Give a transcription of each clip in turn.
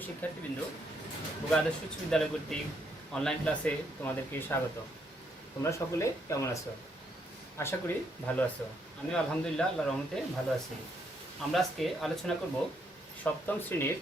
সুপ্রিয় শিক্ষার্থীবৃন্দ, বুগা আদর্শ উচ্চ বিদ্যালয় কর্তৃক অনলাইন ক্লাসে তোমাদেরকে স্বাগত। তোমরা সকলে কেমন আছো? আশা করি ভালো আছো। আমিও আলহামদুলিল্লাহ আল্লাহর রহমতে ভালো আছি। আমরা আজকে আলোচনা করব সপ্তম শ্রেণীর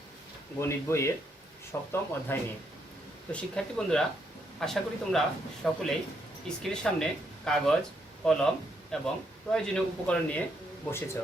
গণিত বইয়ের সপ্তম অধ্যায় নিয়ে। তো শিক্ষার্থী বন্ধুরা, আশা করি তোমরা সকলেই স্ক্রিনের সামনে কাগজ, কলম এবং প্রয়োজনীয় উপকরণ নিয়ে বসেছ।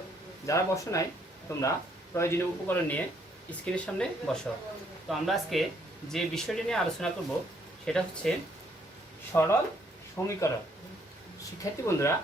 যারা বসো নাই, তোমরা প্রয়োজনীয় উপকরণ নিয়ে স্ক্রিনের সামনে বসো। তো আমরা আজকে যে বিষয়টি নিয়ে আলোচনা করব সেটা হচ্ছে সরল সমীকরণ। শিক্ষার্থী বন্ধুরা,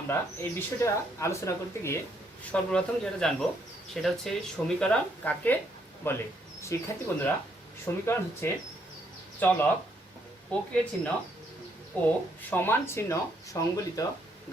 আমরা এই বিষয়টা আলোচনা করতে গিয়ে সর্বপ্রথম যেটা জানবো সেটা হচ্ছে সমীকরণ কাকে বলে। শিক্ষার্থী বন্ধুরা, সমীকরণ হচ্ছে চলক, প্রক্রিয়া চিহ্ন ও সমান চিহ্ন সংবলিত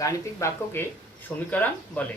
গাণিতিক বাক্যকে সমীকরণ বলে।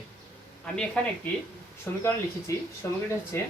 আমি এখানে একটি সমীকরণ লিখেছি। সমীকরণটি হচ্ছে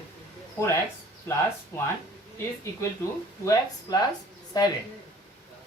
4x + 1 is equal to 2x + 7।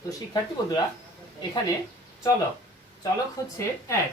তো শিক্ষার্থী বন্ধুরা, এখানে চলক হচ্ছে x।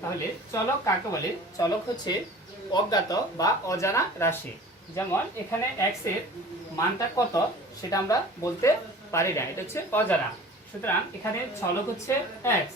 তাহলে চলক কাকে বলে? চলক হচ্ছে অজ্ঞাত বা অজানা রাশি। যেমন এখানে x এর মানটা কত সেটা আমরা বলতে পারি না, এটা হচ্ছে অজানা। সুতরাং এখানে চলক হচ্ছে x।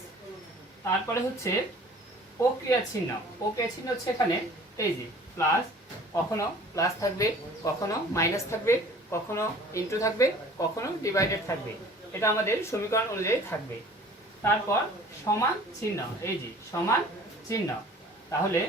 তারপরে হচ্ছে প্রক্রিয়া চিহ্ন। প্রক্রিয়া চিহ্ন হচ্ছে এখানে এই যে প্লাস, কখনো প্লাস থাকবে, কখনো মাইনাস থাকবে, কখনো ইনটু থাকবে, কখনো ডিভাইডেড থাকবে। এটা আমাদের সমীকরণ অনুযায়ী থাকবে। তারপর সমান চিহ্ন, এই যে সমান চিহ্ন। তাহলে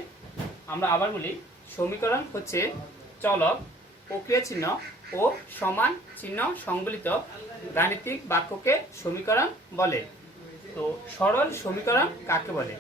আমরা আবার বলি, সমীকরণ হচ্ছে চলক, প্রক্রিয়া চিহ্ন ও সমান চিহ্ন সংবলিত গাণিতিক বাক্যকে সমীকরণ বলে। তো সরল সমীকরণ কাকে বলে?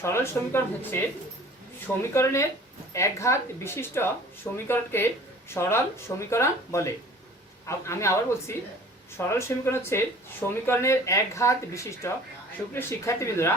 সরল সমীকরণ হচ্ছে সমীকরণের একঘাত বিশিষ্ট সমীকরণকে সরল সমীকরণ বলে। আমি আবার বলছি, সরল সমীকরণ হচ্ছে সমীকরণের একঘাত বিশিষ্ট। সুপ্রিয় শিক্ষার্থীবৃন্দরা,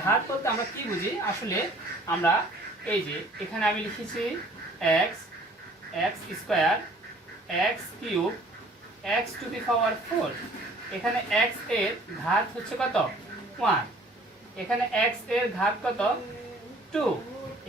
ঘাত বলতে আমরা কি বুঝি? আসলে আমরা এই যে এখানে আমি লিখেছি x square, x cube, x⁴। এখানে x এর ঘাত হচ্ছে কত? 1। এখানে x এর ঘাত কত? 2।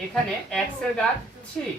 এখানে x এর ঘাত 3।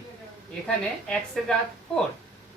এখানে x এর ঘাত 4।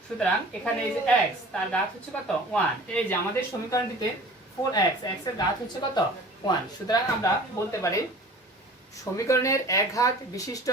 সুতরাং এখানে এই যে x, তার ঘাত হচ্ছে কত? 1। এই যে আমাদের সমীকরণটিতে 4x, x এর ঘাত হচ্ছে কত? 1। সুতরাং আমরা বলতে পারি সমীকরণের একঘাত বিশিষ্ট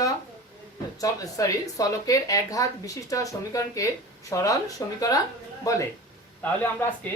চলকের একঘাত বিশিষ্ট সমীকরণকে সরল সমীকরণ বলে। তাহলে আমরা আজকে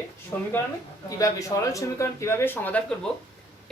সরল সমীকরণ কিভাবে সমাধান করব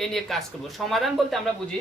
এই নিয়ে কাজ করব। সমাধান বলতে আমরা বুঝি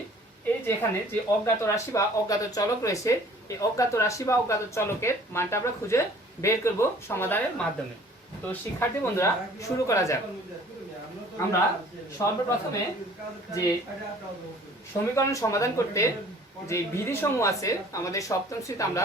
এই যে এখানে যে অজ্ঞাত রাশি বা অজ্ঞাত চলক রয়েছে, এই অজ্ঞাত রাশি বা অজ্ঞাত চলকের মানটা আমরা খুঁজে বের করব সমাধানের মাধ্যমে। তো শিক্ষার্থী বন্ধুরা, শুরু করা যাক। আমরা সর্বপ্রথমে যে সমীকরণ সমাধান করতে যে বিধিসমূহ আছে, আমাদের সপ্তম শ্রেণীতে আমরা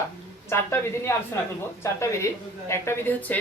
4টা বিধি নিয়ে আলোচনা করব। 4টা বিধি। একটা বিধি হচ্ছে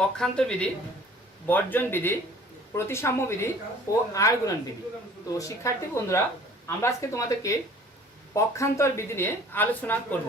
পক্ষান্তর বিধি, বর্জন বিধি, প্রতিসাম্য বিধি ও আর গুণন বিধি। তো শিক্ষার্থী বন্ধুরা, আমরা আজকে তোমাদেরকে পক্ষান্তর বিধি নিয়ে আলোচনা করব।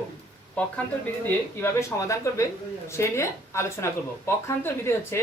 পক্ষান্তর বিধি দিয়ে কিভাবে সমাধান করবে সেই নিয়ে আলোচনা করব। পক্ষান্তর বিধি হচ্ছে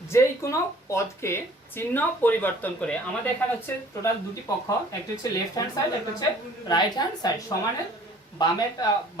যেই কোনো পদকে চিহ্ন পরিবর্তন করে, আমাদের এখানে হচ্ছে টোটাল দুটি পক্ষ, একটা হচ্ছে লেফট হ্যান্ড সাইড, একটা হচ্ছে রাইট হ্যান্ড সাইড। সমানের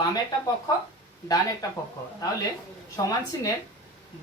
বামে একটা পক্ষ, ডানে একটা পক্ষ। তাহলে সমান চিহ্নের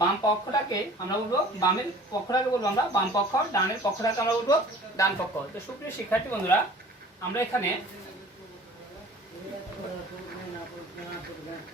বাম পক্ষটাকে আমরা বলবো, বামের পক্ষটাকে বলবো আমরা বাম পক্ষ, ডানের পক্ষটাকে আমরা বলবো ডান পক্ষ। তো সুপ্রিয় শিক্ষার্থী বন্ধুরা, আমরা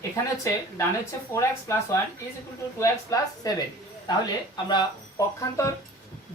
এখানে হচ্ছে ডানে হচ্ছে 4x + 1 is equal to 2x + 7। তাহলে আমরা পক্ষান্তর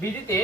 বিধিতে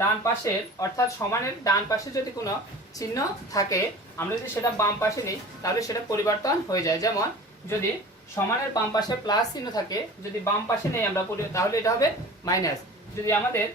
ডান পাশের অর্থাৎ সমানের ডান পাশে যদি কোনো চিহ্ন থাকে, আমরা যদি সেটা বাম পাশে নিই তাহলে সেটা পরিবর্তন হয়ে যায়। যেমন যদি সমানের বাম পাশে প্লাস চিহ্ন থাকে, যদি বাম পাশে নেই আমরা তাহলে এটা হবে মাইনাস। যদি আমাদের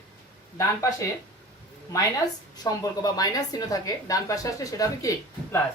ডান পাশে মাইনাস সম্পর্ক বা মাইনাস চিহ্ন থাকে, ডান পাশে আসলে সেটা হবে কি? প্লাস।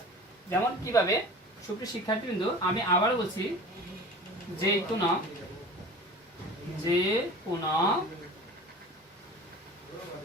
যেমন কিভাবে? সুপ্রিয় শিক্ষার্থীবৃন্দ, আমি আবার বলছি, যে কোনো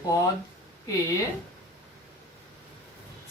পদকে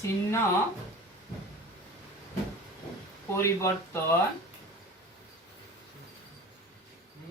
চিহ্ন পরিবর্তন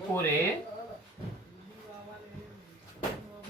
করে,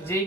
যেই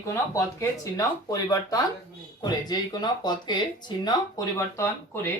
কোনো পদকে চিহ্ন পরিবর্তন করে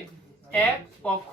এক পক্ষ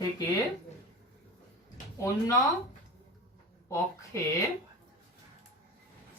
থেকে অন্য পক্ষে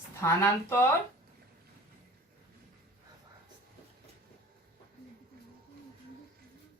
স্থানান্তর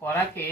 করাকে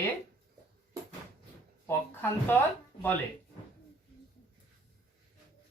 পক্ষান্তর বলে।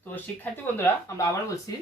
তো শিক্ষার্থী বন্ধুরা, আমরা আবার বলছি,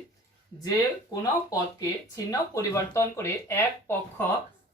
যে কোনো পদকে ছিন্ন পরিবর্তন করে এক পক্ষ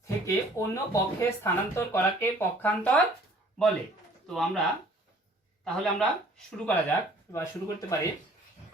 থেকে অন্য পক্ষে স্থানান্তর করাকে পক্ষান্তর বলে। তো তাহলে আমরা শুরু করা যাক বা শুরু করতে পারি।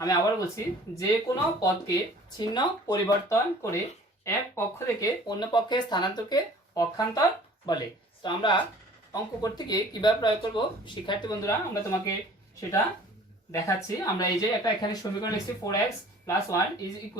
আমি আবার বলছি, যে কোনো পদকে ছিন্ন পরিবর্তন করে এক পক্ষ থেকে অন্য পক্ষে স্থানান্তরকে পক্ষান্তর বলে। তো আমরা অঙ্ক করতে গিয়ে কিভাবে প্রয়োগ করব শিক্ষার্থী বন্ধুরা, আমরা তোমাকে সেটা দেখাচ্ছি। আমরা এই যে একটা এখানে সমীকরণ লিখছি 4x + 1 =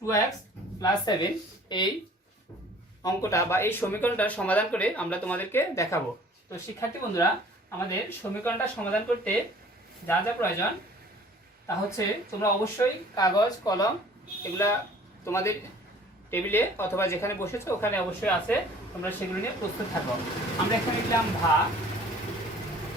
2x + 7, এই অঙ্কটা বা এই সমীকরণটার সমাধান করে আমরা তোমাদেরকে দেখাবো। তো শিক্ষার্থী বন্ধুরা, আমাদের সমীকরণটা সমাধান করতে যা যা প্রয়োজন তা হচ্ছে, তোমরা অবশ্যই কাগজ কলম এগুলা তোমাদের টেবিলে অথবা যেখানে বসেছো ওখানে অবশ্যই আছে, তোমরা সেগুলো নিয়ে প্রস্তুত থাকো। আমরা এখানে লিখলাম ভা।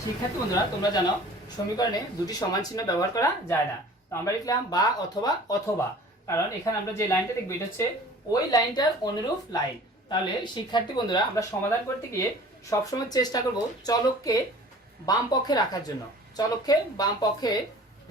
শিক্ষার্থী বন্ধুরা, তোমরা জানো সমীকরণে দুটি সমান চিহ্ন ব্যবহার করা যায় না। তো আমরা লিখলাম বা অথবা অথবা, কারণ এখানে আমরা যে লাইনটা দেখব এটা হচ্ছে ওই লাইনটার অনুরূপ লাইন। তাহলে শিক্ষার্থী বন্ধুরা, আমরা সমাধান করতে গিয়ে সবসময় চেষ্টা করব চলককে বাম পক্ষে রাখার জন্য। চলককে বাম পক্ষে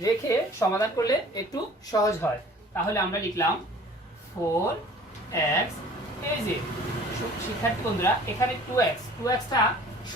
রেখে সমাধান করলে একটু সহজ হয়। তাহলে আমরা লিখলাম 4x, এই যে শিক্ষার্থী বন্ধুরা এখানে 2xটা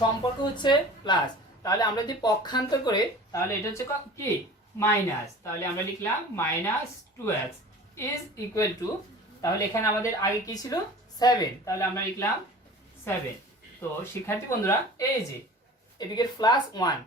সম্পর্ক হচ্ছে প্লাস, তাহলে আমরা যদি পক্ষান্তর করে তাহলে এটা হচ্ছে কি মাইনাস। তাহলে আমরা লিখলাম -2x = তাহলে এখানে আমাদের আগে কি ছিল 7, তাহলে আমরা লিখলাম 7। তো শিক্ষার্থী বন্ধুরা, এই যে এদিকে +1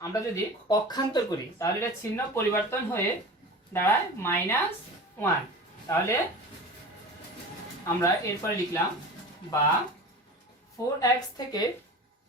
আমরা যদি পক্ষান্তর করি তাহলে এটা চিহ্ন পরিবর্তন হয়ে দাঁড়ায় -1। তাহলে আমরা এরপরে লিখলাম বা 4x থেকে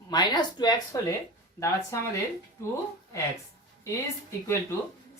-2x হলে দাঁড়াচ্ছে আমাদের 2x =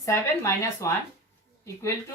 7 - 1 =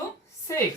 6।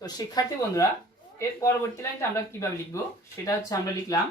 তো শিক্ষার্থী বন্ধুরা, এর পরবর্তী লাইনটা আমরা কিভাবে লিখব সেটা হচ্ছে, আমরা লিখলাম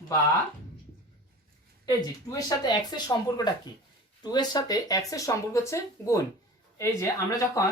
বা এই যে 2 এর সাথে x এর সম্পর্কটা কি, 2 এর সাথে x এর সম্পর্ক হচ্ছে গুণ। এই যে আমরা যখন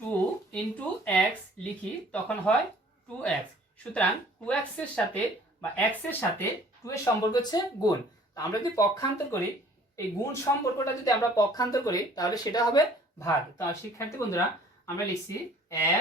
2 × x লিখি তখন হয় 2x, সুতরাং 2x এর সাথে বা x এর সাথে 2 এর সম্পর্ক হচ্ছে গুণ। তো আমরা যদি পক্ষান্তর করি, এই গুণ সম্পর্কটা যদি আমরা পক্ষান্তর করি তাহলে সেটা হবে ভাগ। তো শিক্ষার্থী বন্ধুরা, আমরা লিখছি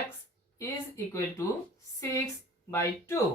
x = 6/2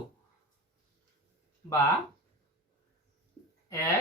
বা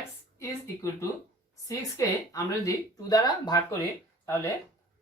x = 6 কে আমরা যদি 2 দ্বারা ভাগ করি তাহলে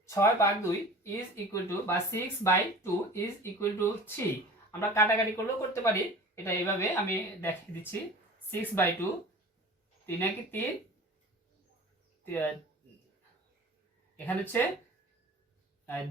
6/2 বা 6/2 = 3। আমরা কাটাকাটি করলেও করতে পারি, এটা এইভাবে আমি দেখিয়ে দিচ্ছি। 6/2, 3 × 3, এখানে হচ্ছে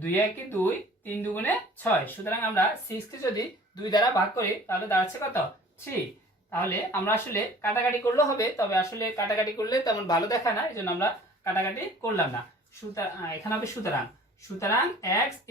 2 × 2, 3 × 2 = 6। সুতরাং আমরা 6 কে যদি 2 দ্বারা ভাগ করি তাহলে দাঁড়াচ্ছে কত 3। তাহলে আমরা আসলে কাটাকাটি করলেও হবে, তবে আসলে কাটাকাটি করলে তেমন ভালো দেখায় না, এই জন্য আমরা কাটাকাটি করলাম না। এখানে হবে সুতরাং x =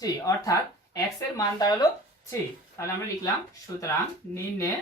3, অর্থাৎ x এর মান দাঁড়ালো 3। তাহলে আমরা লিখলাম সুতরাং নির্ণয়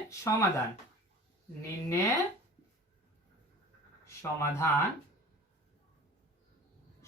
সমাধান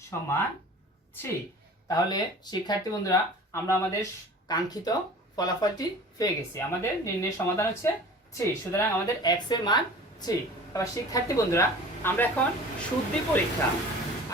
সমান 3। তাহলে শিক্ষার্থী বন্ধুরা, আমরা আমাদের কাঙ্ক্ষিত ফলাফলটি পেয়ে গেছি। আমাদের নির্ণয় সমাধান হচ্ছে 3, সুতরাং আমাদের x এর মান 3। এবার শিক্ষার্থী বন্ধুরা, আমরা এখন শুদ্ধি পরীক্ষা,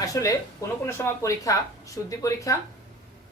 আসলে কোনো সময় শুদ্ধি পরীক্ষা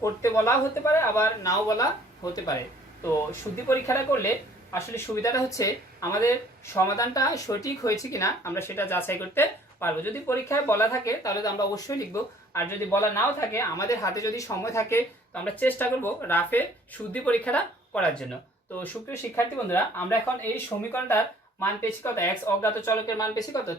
করতে বলা হতে পারে, আবার নাও বলা হতে পারে। তো শুদ্ধি পরীক্ষাটা করলে আসলে সুবিধাটা হচ্ছে আমাদের সমাধানটা সঠিক হয়েছে কিনা আমরা সেটা যাচাই করতে পারবো। যদি পরীক্ষায় বলা থাকে তাহলে তো আমরা অবশ্যই লিখবো, আর যদি বলা নাও থাকে, আমাদের হাতে যদি সময় থাকে তো আমরা চেষ্টা করব রাফে শুদ্ধি পরীক্ষাটা করার জন্য। তো সুপ্রিয় শিক্ষার্থী বন্ধুরা, আমরা এখন এই সমীকরণটার মান পেয়েছি কত, x অজ্ঞাত চলকের মান পেয়েছি কত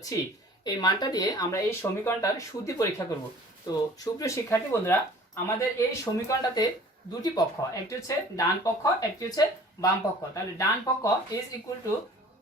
3। এই মানটা দিয়ে আমরা এই সমীকরণটার শুদ্ধি পরীক্ষা করব। তো সুপ্রিয় শিক্ষার্থী বন্ধুরা, আমাদের এই সমীকরণটাতে দুটি পক্ষ, একটি হচ্ছে ডান পক্ষ, একটি হচ্ছে বাম পক্ষ। তাহলে ডান পক্ষ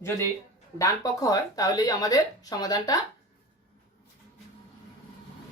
যদি ডান পক্ষ হয় তাহলেই আমাদের সমাধানটা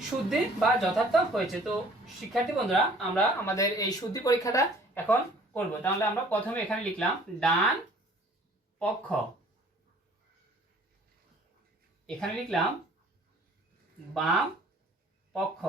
শুদ্ধি বা যথার্থ হয়েছে। তো শিক্ষার্থী বন্ধুরা, আমরা আমাদের এই শুদ্ধি পরীক্ষাটা এখন করব। তাহলে আমরা প্রথমে এখানে লিখলাম ডান পক্ষ, এখানে লিখলাম বাম পক্ষ,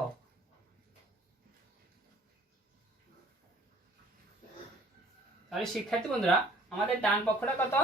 তাহলে শিক্ষার্থী বন্ধুরা আমাদের ডান পক্ষটা কত?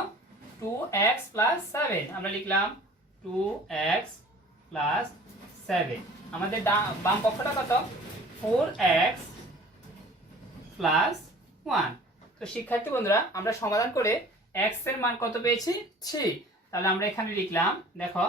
2x + 7, আমরা লিখলাম 2x + 7। আমাদের বাম পক্ষটা কত? 4x + 1। তো শিক্ষার্থী বন্ধুরা আমরা সমাধান করে x এর মান কত পেয়েছি? 3। তাহলে আমরা এখানে লিখলাম, দেখো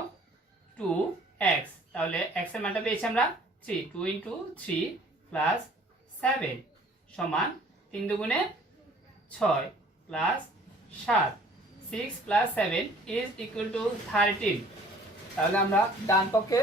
2x, তাহলে x এর মানটা পেয়েছি আমরা 3। 2 × 3 + 7 সমান 3 দুগুণে 6 + 7, 6 + 7 = 13। তাহলে আমরা ডান পক্ষে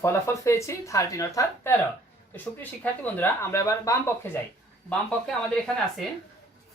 ফলাফল পেয়েছি 13 অর্থাৎ 13। তো সুপ্রিয় শিক্ষার্থী বন্ধুরা আমরা এবার বাম পক্ষে যাই। বাম পক্ষে আমাদের এখানে আছে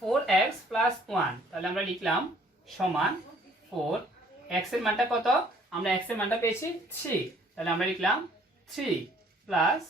4x + 1, তাহলে আমরা লিখলাম সমান 4, x এর মানটা কত? আমরা x এর মানটা পেয়েছি 3, তাহলে আমরা লিখলাম 3 +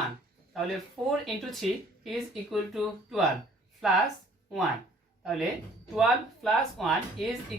1, তাহলে 4 × 3 = 12 + 1, তাহলে 12 + 1 =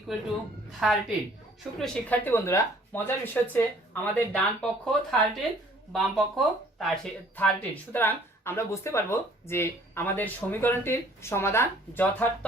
13। সুপ্রিয় শিক্ষার্থী বন্ধুরা মজার বিষয় হচ্ছে আমাদের ডান পক্ষ 13, বাম পক্ষ 13। সুতরাং আমরা বুঝতে পারবো যে আমাদের সমীকরণটির সমাধান যথার্থ।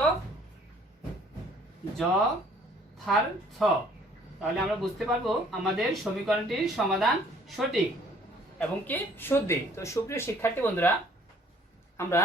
তাহলে আমরা বুঝতে পারবো আমাদের সমীকরণটির সমাধান সঠিক এবং কি শুদ্ধি। তো সুপ্রিয় শিক্ষার্থী বন্ধুরা আমরা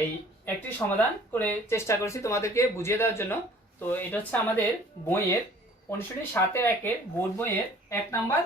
এই একটি সমাধান করে চেষ্টা করছি তোমাদেরকে বুঝিয়ে দেওয়ার জন্য। তো এটা হচ্ছে আমাদের বইয়ের অনুশীলনী 7-এর 1-এর বোর্ড বইয়ের 1 নাম্বার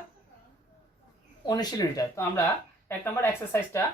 অনুশীলনীটা। তো আমরা 1 নাম্বার এক্সারসাইজটা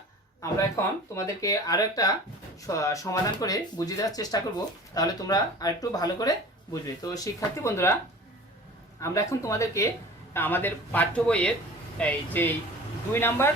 আমরা এখন তোমাদেরকে আরো একটা সমাধান করে বুঝিয়ে দেওয়ার চেষ্টা করব, তাহলে তোমরা আরেকটু ভালো করে বুঝবে। তো শিক্ষার্থী বন্ধুরা আমরা এখন তোমাদেরকে আমাদের পাঠ্য বইয়ের এই যে 2 নাম্বার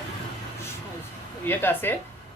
ইয়েটা আছে,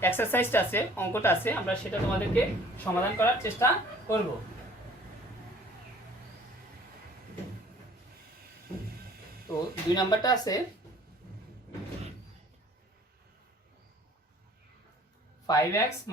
এক্সারসাইজটা আছে, অঙ্কটা আছে, আমরা সেটা তোমাদেরকে সমাধান করার চেষ্টা করব। তো 2 নাম্বারটা আছে 5x -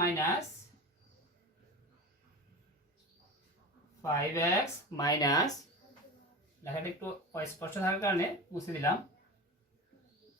লেখাটা একটু অস্পষ্ট থাকার কারণে মুছে দিলাম।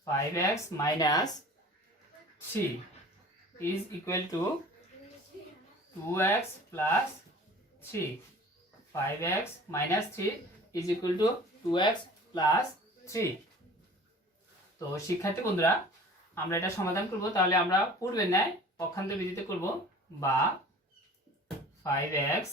5x - 3 = 2x + 3। 5x - 3 = 2x + 3। তো শিক্ষার্থী বন্ধুরা আমরা এটা সমাধান করব। তাহলে আমরা পূর্বের ন্যায় পক্ষান্তর বিধিতে করব, বা 5x,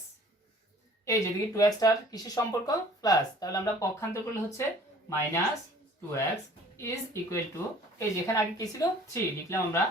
এই যেদিকে 2x টার কিসের সম্পর্ক? প্লাস, তাহলে আমরা পক্ষান্তর করলে হচ্ছে -2x = এই যেখানে আগে কি ছিল 3, লিখলাম আমরা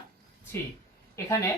3, এখানে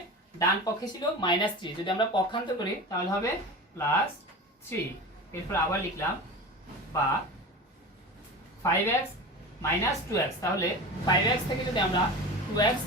ডান পক্ষে ছিল -3, যদি আমরা পক্ষান্তর করি তাহলে হবে +3। এরপর আবার লিখলাম বা 5x - 2x, তাহলে 5x থেকে যদি আমরা 2x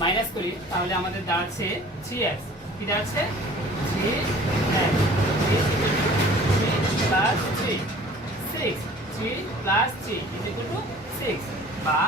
মাইনাস করি তাহলে আমাদের দাঁড়াচ্ছে 3x। কি দাঁড়াচ্ছে? 3x + 3 6, 3 + 3 = 6, বা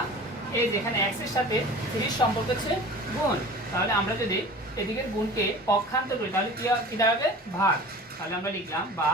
এই যেখানে x এর সাথে 3 সম্পর্ক হচ্ছে গুণ, তাহলে আমরা যদি এদিকের গুণকে পক্ষান্তর করি তাহলে কি দাঁড়াবে? ভাগ। তাহলে আমরা লিখলাম বা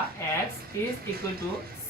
x =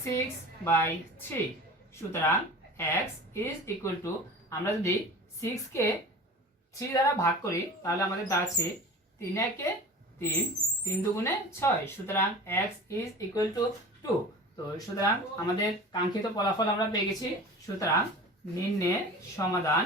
6/3। সুতরাং x আমরা যদি 6 কে 3 দ্বারা ভাগ করি তাহলে আমাদের দাঁড়াচ্ছে 3 × 1 = 3, 3 দুগুণে 6, সুতরাং x = 2। তো সুতরাং আমাদের কাঙ্ক্ষিত ফলাফল আমরা পেয়ে গেছি। সুতরাং নির্ণয় সমাধান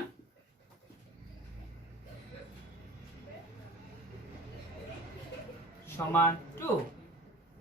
সমান 2।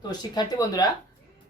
তো শিক্ষার্থী বন্ধুরা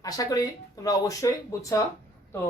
আশা করি তোমরা অবশ্যই বুঝছো। তো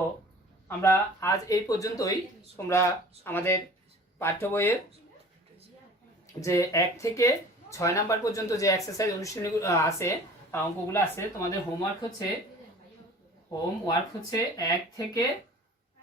আমরা আজ এই পর্যন্তই। তোমরা আমাদের পাঠ্য বইয়ের যে 1 থেকে 6 নাম্বার পর্যন্ত যে এক্সারসাইজ অনুশীলনীগুলো আছে, অঙ্কগুলো আছে, তোমাদের হোমওয়ার্ক হচ্ছে 1 থেকে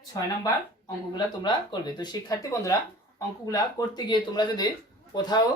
6 নাম্বার অঙ্কগুলো তোমরা করবে। তো শিক্ষার্থী বন্ধুরা অঙ্কগুলা করতে গিয়ে তোমরা যদি কোথাও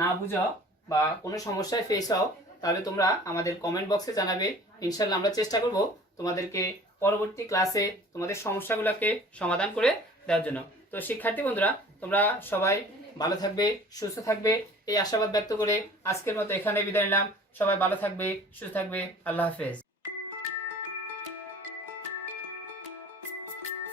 না বুঝো বা কোনো সমস্যায় ফেস হও তাহলে তোমরা আমাদের কমেন্ট বক্সে জানাবে। ইনশাআল্লাহ আমরা চেষ্টা করব তোমাদেরকে পরবর্তী ক্লাসে তোমাদের সমস্যাগুলোকে সমাধান করে দেওয়ার জন্য। তো শিক্ষার্থী বন্ধুরা, তোমরা সবাই ভালো থাকবে, সুস্থ থাকবে, এই আশাবাদ ব্যক্ত করে আজকের মতো এখানে বিদায় নিলাম। সবাই ভালো থাকবে, সুস্থ থাকবে। আল্লাহ হাফেজ।